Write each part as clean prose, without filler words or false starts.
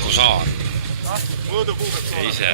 Margus Aar. Ja ise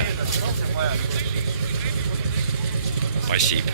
passib.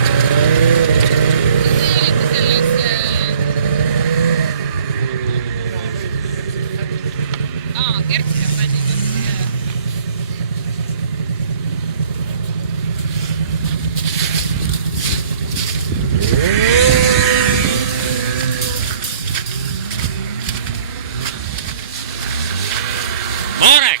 Marek!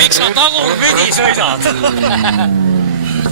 Miks sa tagurpidi sõidad?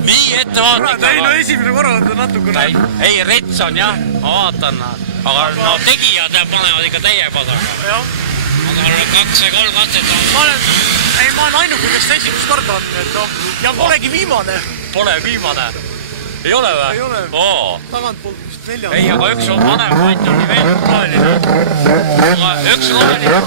Nii ettevaatlik. Ei, no esimene korra on ta natukene. Ei, rets on jah, ma vaatan. Aga no tegijad panevad ikka täie pasaga. Jah. Aga 2 või 3 katset on. Ma olen ainuke, kes esimest korda on. Ja polegi viimane. Pole viimane. Ei ole või? Ei ole. Tagantpoolt vist 4. Ei, aga üks on vanem kant oli veel roheline. Aga üks roheline on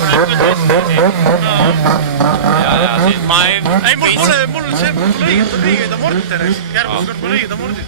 ja siis ma ei... Ei, mul õiged amorter, järgmine kord mul õiged amordid.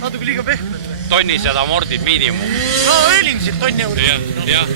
Natuke liiga pehmed. Tonnised amordid miinimum. No öölin siit tonni juurde. Jah.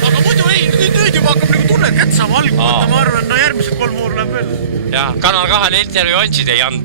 Aga muidu ei, nüüd juba hakkab nagu tunned kätsama algul. Ma arvan, no järgmised 3 vooru läheb veel. Ja, Kanal 2 intervjuu andsid ei and.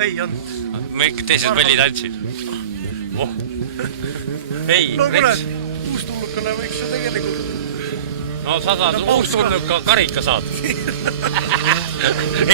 Ei and. Kõik teised võllid andsid. Ei, no kuule, rets. uustulnukale võiks ju tegelikult... No sa saad uustulnuka karika saad.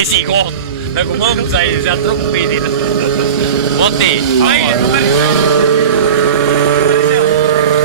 Esikoht, nagu mõmm sai sealt rukkpiidil. Voti.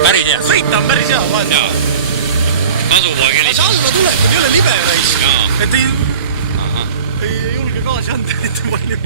Päris hea. Sõita on päris hea. Kasupoeg helistab. See alla tuleb, ei ole libe raisk. Et ei julge gaasi anda, et palju.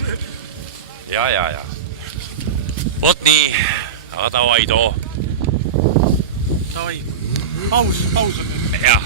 Ja. Vot nii, aga davai too. Davai. Paus on nüüd. Jah.